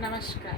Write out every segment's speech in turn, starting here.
Namaskar.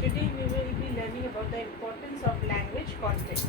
Today we will be learning about the importance of language context.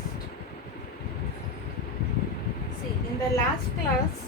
See, in the last class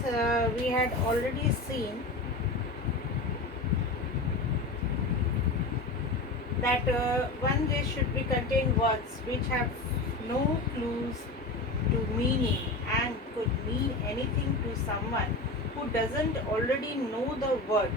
we had already seen that one list should be contain words which have no clues to meaning and could mean anything to someone who doesn't already know the word.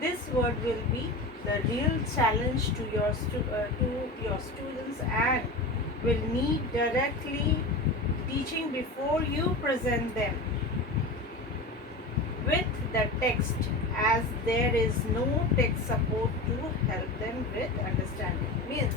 This word will be the real challenge to your students and will need directly teaching before you present them with the text, as there is no text support to help them with understanding. Means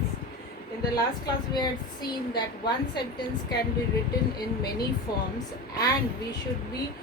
in the last class we had seen that one sentence can be written in many forms and we should be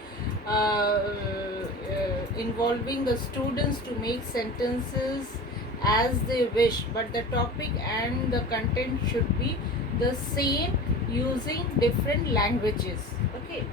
involving the students to make sentences as they wish, but the topic and the content should be the same using different languages. Okay,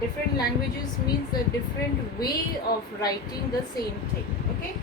different languages means a different way of writing the same thing. Okay,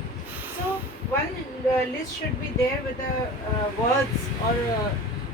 so one list should be there with the words or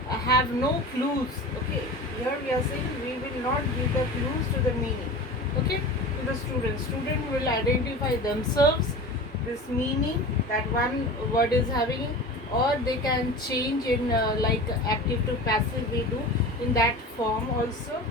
have no clues. Okay, here we are saying we will not give the clues to the meaning. Okay, to the student will identify themselves this meaning that one word is having, or they can change in like active to passive we do in that form also,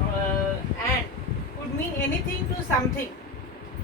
and could mean anything to something.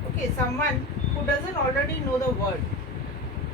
Okay, someone who doesn't already know the word,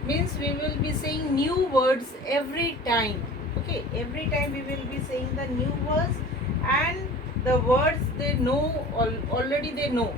means we will be saying new words every time. Okay, every time we will be saying the new words and the words they know already they know,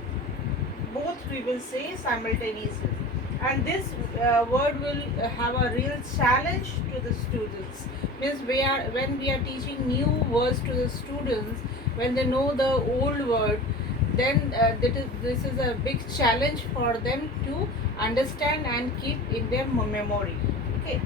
both we will say simultaneously, and this word will have a real challenge to the students. Means when we are teaching new words to the students, when they know the old word, then this is a big challenge for them to understand and keep in their memory. Okay,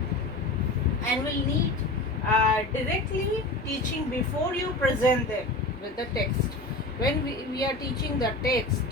and will need directly teaching before you present them with the text. When we are teaching the text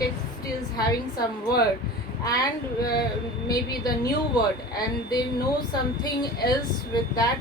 is having some word and maybe the new word, and they know something else with that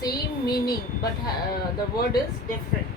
same meaning, but the word is different,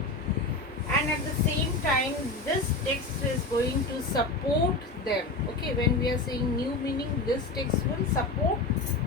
and at the same time this text is going to support them. Okay, when we are saying new meaning, this text will support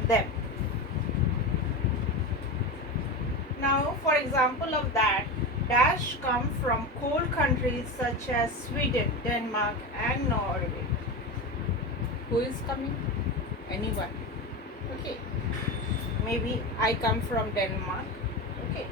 them. Now, for example of that, dash come from cold countries such as Sweden, Denmark and Norway. Who is coming? Anyone. Okay, maybe I come from Denmark. Okay,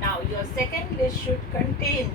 now your second list should contain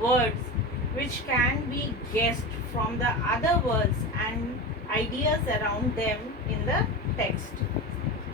words which can be guessed from the other words and ideas around them in the text.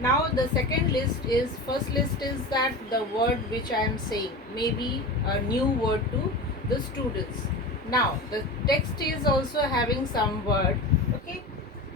Now the second list is, first list is that the word which I am saying may be a new word to the students. Now the text is also having some word. Okay,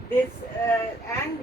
this and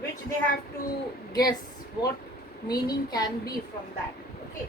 which they have to guess what meaning can be from that. Okay,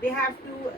they have to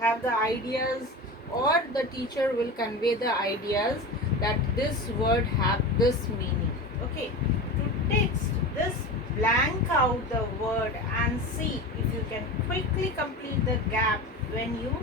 have the ideas, or the teacher will convey the ideas that this word have this meaning. Okay, to text this, blank out the word and see if you can quickly complete the gap when you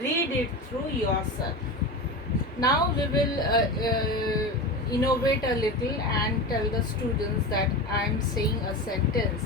read it through yourself. Now we will innovate a little and tell the students that I am saying a sentence.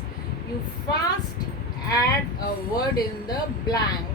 You fast add a word in the blank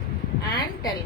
and tell me.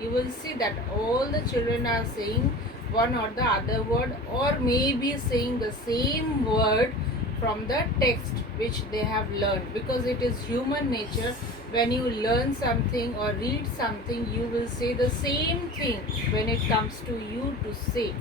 You will see that all the children are saying one or the other word, or maybe saying the same word from the text which they have learned, because it is human nature. When you learn something or read something, you will say the same thing when it comes to you to say.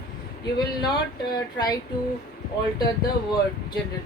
You will not try to alter the word generally.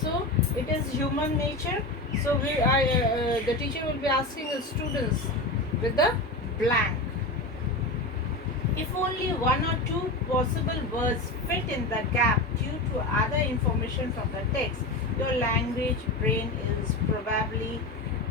So it is human nature. So the teacher will be asking the students with the blank. If only one or two possible words fit in the gap due to other information from the text, your language brain is probably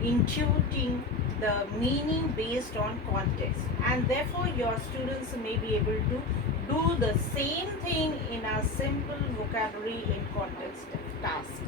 intuiting the meaning based on context, and therefore your students may be able to do the same thing in a simple vocabulary in context task.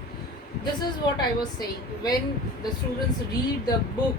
This is what I was saying. When the students read the book,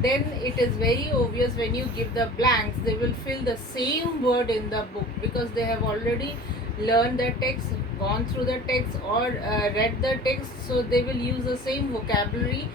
then it is very obvious when you give the blanks, they will fill the same word in the book because they have already learned the text, gone through the text, or read the text, so they will use the same vocabulary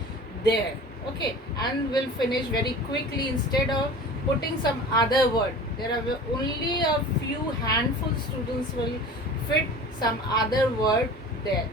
there. Okay, and will finish very quickly instead of putting some other word. There are only a few handful students will fit some other word there.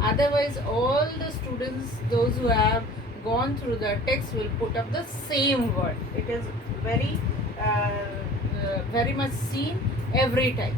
Otherwise, all the students, those who have gone through the text, will put up the same word. It is very much seen every time.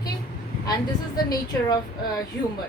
Okay, and this is the nature of humor.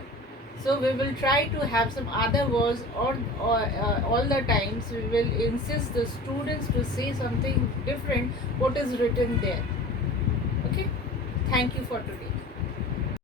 So we will try to have some other words, or all the times we will insist the students to say something different what is written there. Okay, thank you for today.